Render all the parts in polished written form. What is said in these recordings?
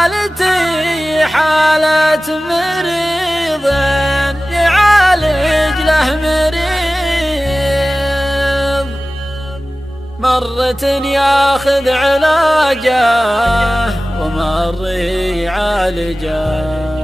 حالتي حالة مريض يعالج له مريض، مرة ياخذ علاجه ومر يعالجه.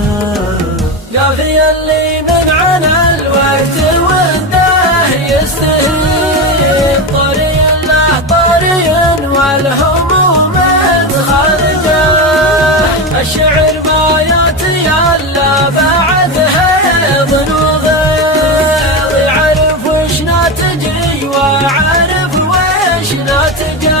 الشعر ما ياتي الا بعد هيض وغيظ، يعرف وش ناتجي وعارف وش ناتجه.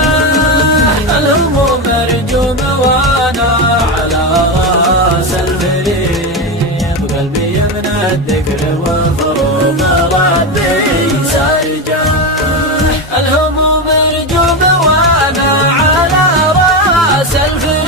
الهموم مرجوم وانا على راس الفريق، قلبي من الذكر وفروض ربي سارجه. الهموم مرجوم وانا على راس الفريق،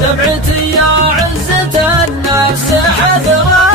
دمعتي يا عزة النفس حذرة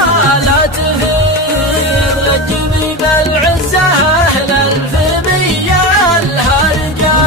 لا تفيض، لجمي بالعزة أهل الفمية الهرجة.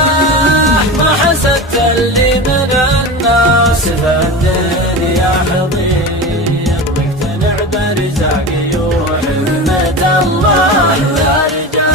ما حسدت اللي من الناس فالدنيا حضيض، مقتنع برزاقي وحكمة الله دارجة.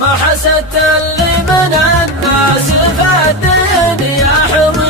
ما حسدت اللي من الناس فالدنيا حضيض،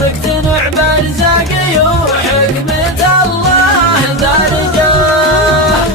مقتنع برزاقي وحكمة الله دارجة.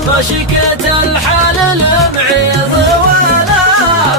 ما شكيت الحال المعيض ولا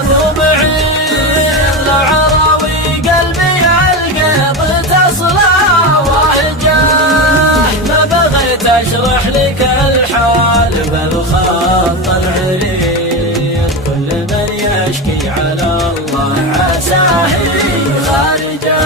ذو معيض، لعراوي قلبي القيض تصلى واهجة. ما بغيت اشرح لك الحال بالخط العريض، كل من يشكي على الله عساه خارجه.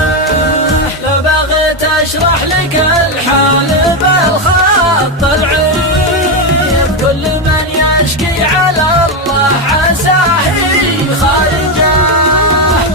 لو بغيت اشرح لك الحال بالخط العريض، كل من يشكي على الله عساه خارجه.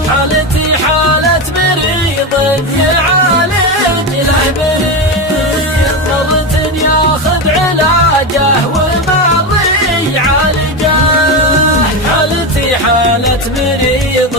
حالتي حالة مريض يعالج له مريض، مرة ياخذ علاجه وماضي يعالجه. حالتي حالة مريض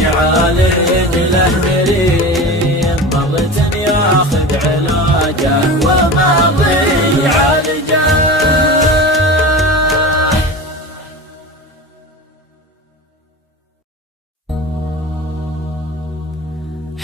يعالج له مريض، مرة ياخذ علاجه وماضي يعالجه.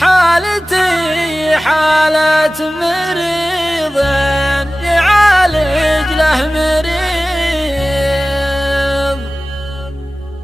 حالتي حالة مريض يعالج له مريض،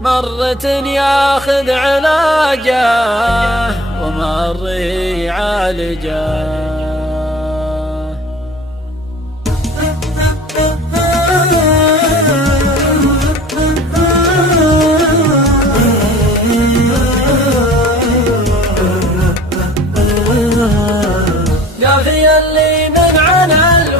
مرة ياخذ علاجه ومر يعالجه.